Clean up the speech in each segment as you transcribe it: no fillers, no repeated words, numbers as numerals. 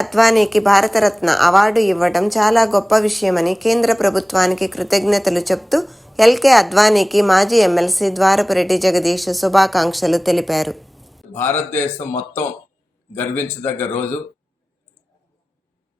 అద్వానీకి Bharat Ratna award ఇవ్వడం చాలా గొప్ప విషయమని కేంద్ర ప్రభుత్వానికి కృతజ్ఞతలు చెప్తూ ఎల్కే అద్వానీకి మాజీ ఎమ్మెల్సీ ద్వారపురెడ్డి జగదీష్ శుభాకాంక్షలు తెలిపారు. భారతదేశం మొత్తం గర్వించదగ్గ రోజు.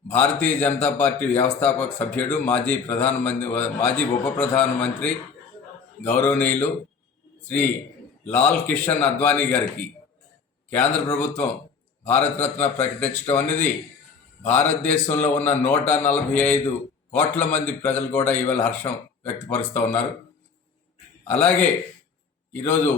భారతీయ జనతా పార్టీ వ్యవస్థాపక సభ్యుడు, మాజీ ఉప ప్రధానమంత్రి గౌరవనీయులు శ్రీ లాల్ కిషన్ అద్వానీ గారికి కేంద్ర ప్రభుత్వం భారతరత్న ప్రకటించడం అనేది భారతదేశంలో ఉన్న 145 కోట్ల మంది ప్రజలు కూడా ఇవాళ హర్షం వ్యక్తపరుస్తూ ఉన్నారు. అలాగే ఈరోజు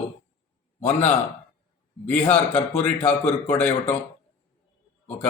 మొన్న బీహార్ కర్పూరి ఠాకూర్కి కూడా ఇవ్వటం, ఒక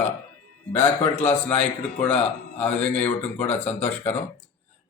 బ్యాక్వర్డ్ క్లాస్ నాయకుడికి కూడా ఆ విధంగా ఇవ్వటం కూడా సంతోషకరం.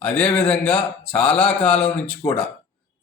అదేవిధంగా చాలా కాలం నుంచి కూడా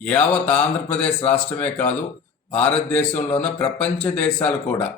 యావత్ ఆంధ్రప్రదేశ్ రాష్ట్రమే కాదు, భారతదేశంలోనూ ప్రపంచ దేశాలు కూడా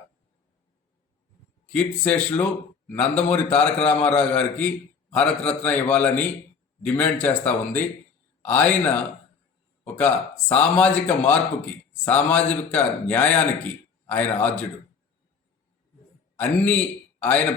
కీర్తిశేషులు నందమూరి తారక రామారావు గారికి భారతరత్న ఇవ్వాలని డిమాండ్ చేస్తూ ఉంది. ఆయన ఒక సామాజిక మార్పుకి, సామాజిక న్యాయానికి ఆయన ఆద్యుడు. ఆయన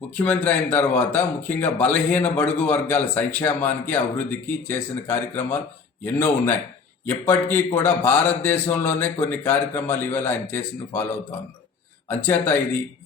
ముఖ్యమంత్రి అయిన తర్వాత ముఖ్యంగా బలహీన బడుగు వర్గాల సంక్షేమానికి, అభివృద్ధికి చేసిన కార్యక్రమాలు ఎన్నో ఉన్నాయి. ఎప్పటికీ కూడా భారతదేశంలోనే కొన్ని కార్యక్రమాలు ఇవాళ ఆయన చేసిన ఫాలో అవుతా ఉన్నారు. అంచేత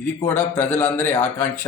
ఇది కూడా ప్రజలందరి ఆకాంక్ష.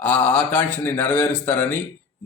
ఆ ఆకాంక్షని నెరవేరుస్తారని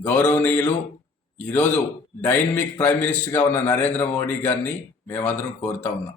గౌరవనీయులు ఈరోజు డైనమిక్ ప్రైమ్ మినిస్టర్గా ఉన్న నరేంద్ర మోడీ గారిని మేమందరం కోరుతా ఉన్నాం.